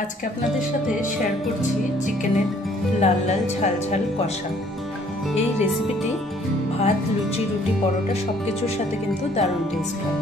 আজকে আপনাদের সাথে শেয়ার করছি চিকেনের লাল লাল ঝাল ঝাল কষা। এই রেসিপিটি ভাত, লুচি, রুটি, পরোটা সব কিছুর সাথে কিন্তু দারুণ টেস্ট হয়।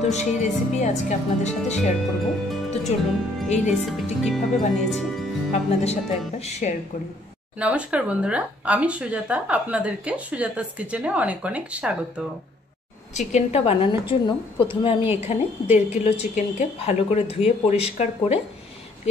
তো সেই রেসিপি আজকে আপনাদের সাথে শেয়ার করব। তো চলুন এই রেসিপিটি কিভাবে বানিয়েছি আপনাদের সাথে একবার শেয়ার করি। নমস্কার বন্ধুরা, আমি সুজাতা, আপনাদেরকে সুজাতাস কিচেনে অনেক অনেক স্বাগত। চিকেনটা বানানোর জন্য প্রথমে আমি এখানে 1.5 কিলো চিকেনকে ভালো করে ধুয়ে পরিষ্কার করে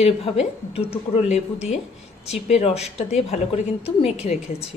এভাবে 2 টুকরো লেবু দিয়ে চিপে রসটা দিয়ে ভালো করে কিন্তু মেখে রেখেছি।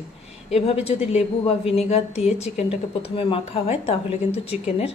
এভাবে যদি লেবু বা ভিনেগার দিয়ে চিকেনটাকে প্রথমে মাখা হয় তাহলে কিন্তু চিকেনের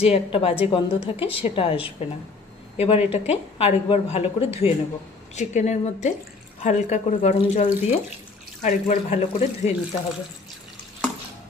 যে একটা বাজে গন্ধ থাকে সেটা আসবে না। এবার এটাকে আরেকবার ভালো করে ধুয়ে নেব। চিকেনের মধ্যে হালকা করে গরম জল দিয়ে আরেকবার ভালো করে ধুয়ে নিতে হবে।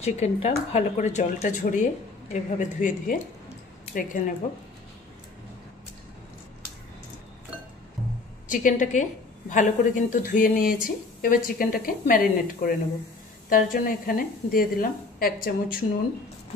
চিকেনটা ভালো করে জলটা ঝরিয়ে এভাবে ধুয়ে ধুয়ে রেখে নেব। চিকেনটাকে ভালো করে কিন্তু ধুয়ে নিয়েছি। এবার চিকেনটাকে ম্যারিনেট করে নেব। তার জন্য এখানে দিয়ে দিলাম 1 চামচ নুন,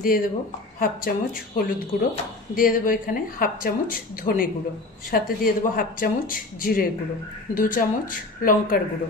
দিয়ে দেব 1/2 চামচ হলুদ গুঁড়ো, দিয়ে দেবো এখানে 1/2 চামচ ধনে গুঁড়ো, সাথে দিয়ে দেবো 1/2 চামচ জিরে গুঁড়ো, 2 চামচ লঙ্কার গুঁড়ো।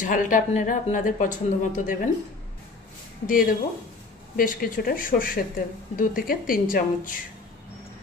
ঝালটা আপনারা আপনাদের পছন্দ মতো দেবেন। দিয়ে দেবো বেশ কিছুটা সর্ষের তেল, 2 থেকে 3 চামচ।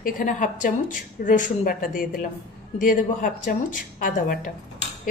এখানে 1/2 চামচ রসুন বাটা দিয়ে দিলাম, দিয়ে দেবো 1/2 চামচ আদা বাটা।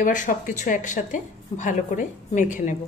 এবার সব কিছু একসাথে ভালো করে মেখে নেব।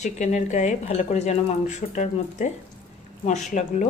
চিকেনের গায়ে ভালো করে যেন মাংসটার মধ্যে মশলাগুলো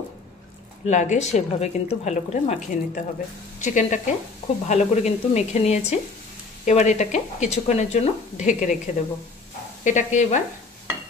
লাগে সেভাবে কিন্তু ভালো করে মাখিয়ে নিতে হবে। চিকেনটাকে খুব ভালো করে কিন্তু মেখে নিয়েছি। এবার এটাকে কিছুক্ষণের জন্য ঢেকে রেখে দেব। এটাকে এবার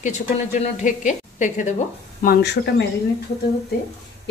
কিছুক্ষণের জন্য ঢেকে রেখে দেব। মাংসটা ম্যারিনেট হতে হতে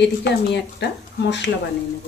এদিকে আমি একটা মশলা বানিয়ে নেব।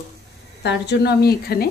তার জন্য আমি এখানে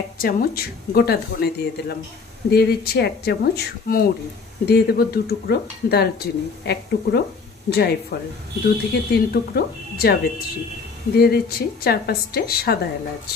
1 চামচ গোটা ধনে দিয়ে দিলাম, দিয়ে দিচ্ছি 1 চামচ মৌরি, দিয়ে দেবো 2 টুকরো দারচিনি, 1 টুকরো জায়ফল, 2 থেকে 3 টুকরো জাবিত্রি, দিয়ে দিচ্ছি 4-5টে সাদা এলাচ,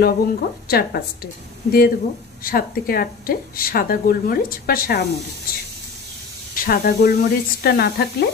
লবঙ্গ 4-5টে, দিয়ে দেবো 7 থেকে 8টে সাদা গোলমরিচ বা শামরিচ। সাদা গোলমরিচটা না থাকলে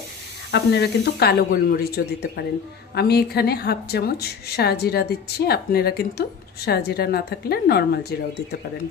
আপনারা কিন্তু কালো গোলমরিচও দিতে পারেন। আমি এখানে 1/2 চামচ শাহজিরা দিচ্ছি, আপনারা কিন্তু শাহজিরা না থাকলে নর্মাল জিরাও দিতে পারেন।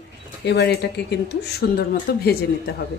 এবার এটাকে কিন্তু সুন্দর মতো ভেজে নিতে হবে।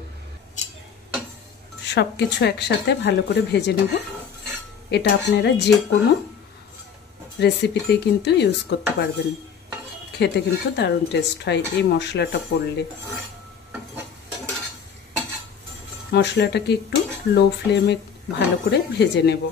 সব কিছু একসাথে ভালো করে ভেজে নেব। এটা আপনারা যে কোনো রেসিপিতে কিন্তু ইউজ করতে পারবেন। খেতে কিন্তু দারুণ টেস্ট হয় এই মশলাটা পড়লে। মশলাটাকে একটু লো ফ্লেমে ভালো করে ভেজে নেব।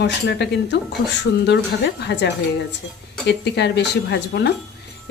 মশলাটা কিন্তু খুব সুন্দরভাবে ভাজা হয়ে গেছে। এর থেকে আর বেশি ভাজবো না।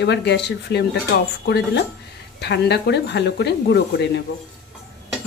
এবার গ্যাসের ফ্লেমটাকে অফ করে দিলাম। ঠান্ডা করে ভালো করে গুঁড়ো করে নেব।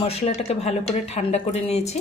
মশলাটাকে ভালো করে ঠান্ডা করে নিয়েছি।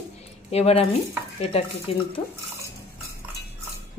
এবার আমি এটাকে কিন্তু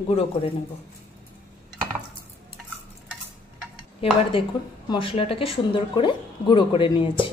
গুঁড়ো করে নেব। এবার দেখুন মশলাটাকে সুন্দর করে গুঁড়ো করে নিয়েছি।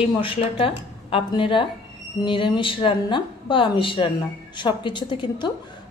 এই মশলাটা আপনারা নিরামিষ রান্না বা আমিষ রান্না সব কিছুতে কিন্তু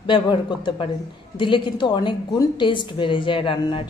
ব্যবহার করতে পারেন। দিলে কিন্তু অনেক গুণ টেস্ট বেড়ে যায় রান্নার।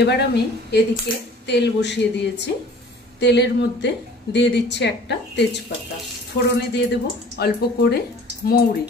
এবার আমি এদিকে তেল বসিয়ে দিয়েছি। তেলের মধ্যে দিয়ে দিচ্ছি একটা তেজপাতা, ফোড়নে দিয়ে দেব অল্প করে মৌরি।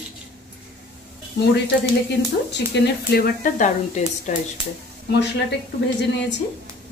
মৌরিটা দিলে কিন্তু চিকেনের ফ্লেভারটা দারুণ টেস্ট আসবে। মশলাটা একটু ভেজে নিয়েছি,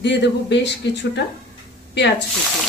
দিয়ে দেব বেশ কিছুটা পেঁয়াজ কুচি।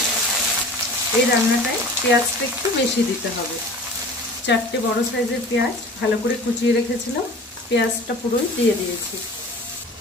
এই রান্নাটায় পেঁয়াজটা একটু বেশি দিতে হবে। 4টে বড় সাইজের পেঁয়াজ ভালো করে কুচিয়ে রেখেছিলাম, পেঁয়াজটা পুরোই দিয়ে দিয়েছি।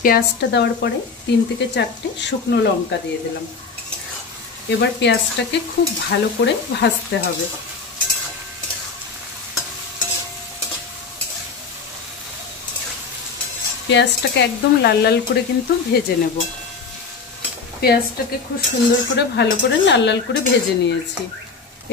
পেঁয়াজটা দেওয়ার পরে 3 থেকে 4টে শুকনো লঙ্কা দিয়ে দিলাম। এবার পেঁয়াজটাকে খুব ভালো করে ভাজতে হবে। পেঁয়াজটাকে একদম লাল লাল করে কিন্তু ভেজে নেব। পেঁয়াজটাকে খুব সুন্দর করে ভালো করে লাল লাল করে ভেজে নিয়েছি।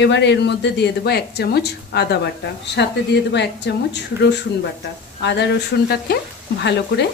এবার এর মধ্যে দিয়ে দেবো 1 চামচ আদা বাটা, সাথে দিয়ে দেবো 1 চামচ রসুন বাটা। আদা রসুনটাকে ভালো করে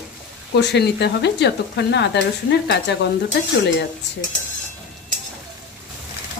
কষে নিতে হবে যতক্ষণ না আদা রসুনের কাঁচা গন্ধটা চলে যাচ্ছে।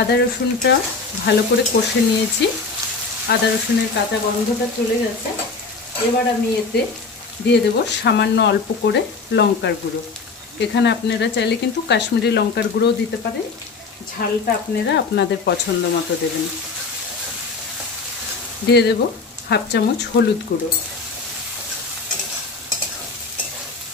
আদা রসুনটা ভালো করে কষে নিয়েছি। আদা রসুনের কাঁচা গন্ধটা চলে গেছে। এবার আমি এতে দিয়ে দেবো সামান্য অল্প করে লঙ্কার গুঁড়ো। এখানে আপনারা চাইলে কিন্তু কাশ্মীরি লঙ্কার গুঁড়োও দিতে পারেন। ঝালটা আপনারা আপনাদের পছন্দ মতো দেবেন। দিয়ে দেব 1/2 চামচ হলুদ গুঁড়ো।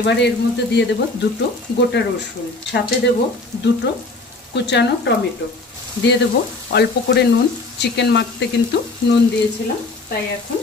এবার এর মধ্যে দিয়ে দেব দুটো গোটা রসুন, সাথে দেব দুটো কুচানো টমেটো, দিয়ে দেব অল্প করে নুন। চিকেন মাখতে কিন্তু নুন দিয়েছিলাম, তাই এখন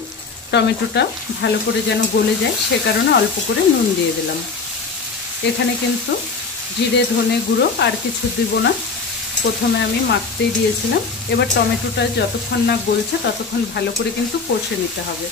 টমেটোটা ভালো করে যেন গলে যায় সে কারণে অল্প করে নুন দিয়ে দিলাম। এখানে কিন্তু জিরে ধনে গুঁড়ো আর কিছু দিব না, প্রথমে আমি মাখতেই দিয়েছিলাম। এবার টমেটোটা যতক্ষণ না গলছে ততক্ষণ ভালো করে কিন্তু কষে নিতে হবে।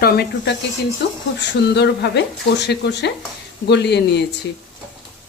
টমেটোটাকে কিন্তু খুব সুন্দরভাবে কষে কষে গলিয়ে নিয়েছি।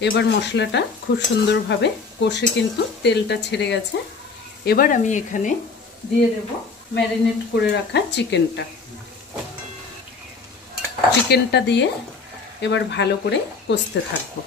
এবার মশলাটা খুব সুন্দরভাবে কষে কিন্তু তেলটা ছেড়ে গেছে। এবার আমি এখানে দিয়ে দেব ম্যারিনেট করে রাখা চিকেনটা। চিকেনটা দিয়ে এবার ভালো করে কষতে থাকবো।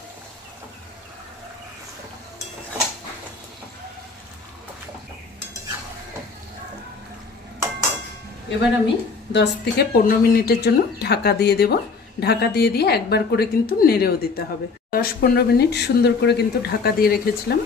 এবার আমি 10 থেকে 15 মিনিটের জন্য ঢাকা দিয়ে দেব। ঢাকা দিয়ে দিয়ে একবার করে কিন্তু নেড়েও দিতে হবে। 10-15 মিনিট সুন্দর করে কিন্তু ঢাকা দিয়ে রেখেছিলাম।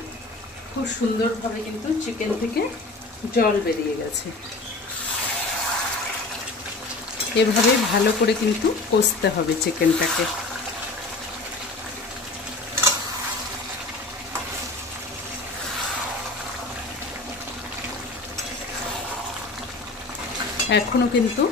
খুব সুন্দরভাবে কিন্তু চিকেন থেকে জল বেরিয়ে গেছে। এভাবে ভালো করে কিন্তু কষতে হবে চিকেনটাকে। এখনো কিন্তু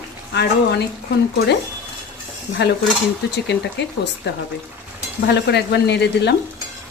আরও অনেকক্ষণ করে ভালো করে কিন্তু চিকেনটাকে কষতে হবে। ভালো করে একবার নেড়ে দিলাম।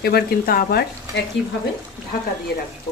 এবার কিন্তু আবার একইভাবে ঢাকা দিয়ে রাখবো।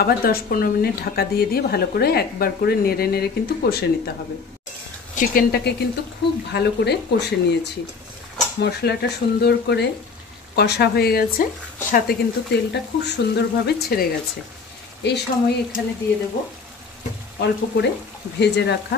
আবার 10-15 মিনিট ঢাকা দিয়ে দিয়ে ভালো করে একবার করে নেড়ে নেড়ে কিন্তু কষে নিতে হবে। চিকেনটাকে কিন্তু খুব ভালো করে কষে নিয়েছি। মশলাটা সুন্দর করে কষা হয়ে গেছে, সাথে কিন্তু তেলটা খুব সুন্দরভাবে ছেড়ে গেছে। এই সময় এখানে দিয়ে দেব অল্প করে ভেজে রাখা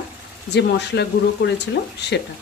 যে মশলা গুঁড়ো করেছিলাম সেটা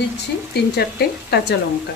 দিচ্ছি। 3-4টে কাঁচা লঙ্কা,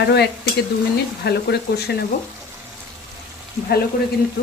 আরও 1 থেকে 2 মিনিট ভালো করে কষে নেব। ভালো করে কিন্তু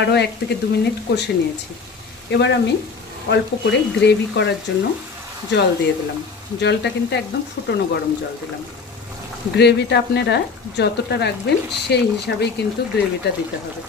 আরও 1 থেকে 2 মিনিট কষে নিয়েছি। এবার আমি অল্প করে গ্রেভি করার জন্য জল দিয়ে দিলাম। জলটা কিন্তু একদম ফুটনো গরম জল দিলাম। গ্রেভিটা আপনারা যতটা রাখবেন সেই হিসাবেই কিন্তু গ্রেভিটা দিতে হবে।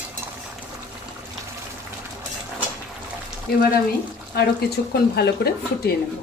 এবার আমি আরও কিছুক্ষণ ভালো করে ফুটিয়ে নেব।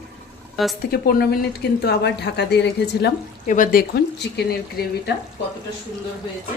10 থেকে 15 মিনিট কিন্তু আবার ঢাকা দিয়ে রেখেছিলাম। এবার দেখুন চিকেনের গ্রেভিটা কতটা সুন্দর হয়েছে।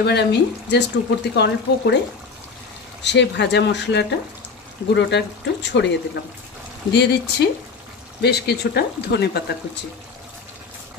এবার আমি জাস্ট উপর থেকে অল্প করে সেই ভাজা মশলাটা গুঁড়োটা একটু ছড়িয়ে দিলাম। দিয়ে দিচ্ছি বেশ কিছুটা ধনেপাতা কুচি।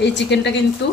এই চিকেনটা কিন্তু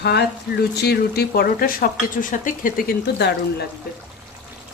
ভাত, লুচি, রুটি, পরোটা সব কিছুর সাথে খেতে কিন্তু দারুণ লাগবে।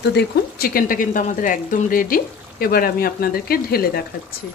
তো দেখুন চিকেনটা কিন্তু আমাদের একদম রেডি। এবার আমি আপনাদেরকে ঢেলে দেখাচ্ছি।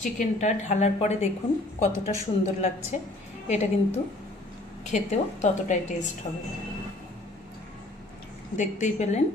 চিকেনটা ঢালার পরে দেখুন কতটা সুন্দর লাগছে। এটা কিন্তু খেতেও ততটাই টেস্ট হবে। দেখতেই পেলেন,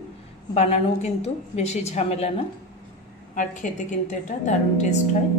বানানোও কিন্তু বেশি ঝামেলা না, আর খেতে কিন্তু এটা দারুণ টেস্ট হয়।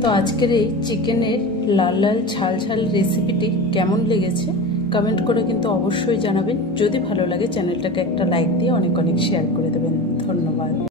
তো আজকের এই চিকেনের লাল লাল ঝাল ঝাল রেসিপিটি কেমন লেগেছে কমেন্ট করে কিন্তু অবশ্যই জানাবেন। যদি ভালো লাগে চ্যানেলটাকে একটা লাইক দিয়ে অনেক অনেক শেয়ার করে দেবেন। ধন্যবাদ।